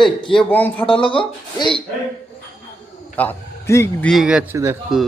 এই কে বম ফাটালো গো? এই কার্তিক দিয়ে গেছে দেখো।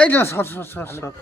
এই না সর সর সর সর।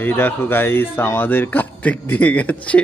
এই দেখো গাইস আমাদের কার্তিক দিয়ে গেছে।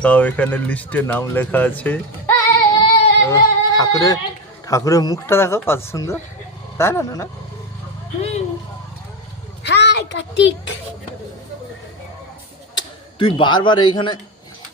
সব এখানে লিস্টে নাম লেখা আছে। ঠাকুরের ঠাকুরের মুখটা দেখো কত সুন্দর, তাই না? না হাই কার্তিক, তুই বারবার এইখানে।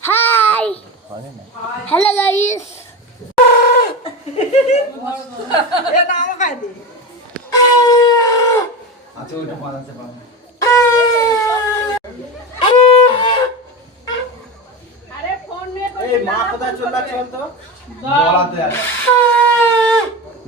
Hi hello guys.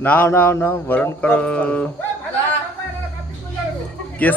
নাও নাও নাও বরণ করো। কেস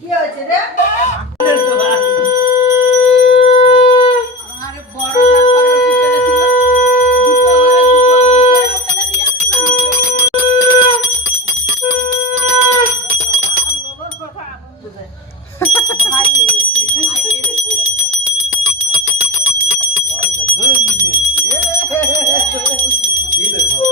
কি হয়েছে রে?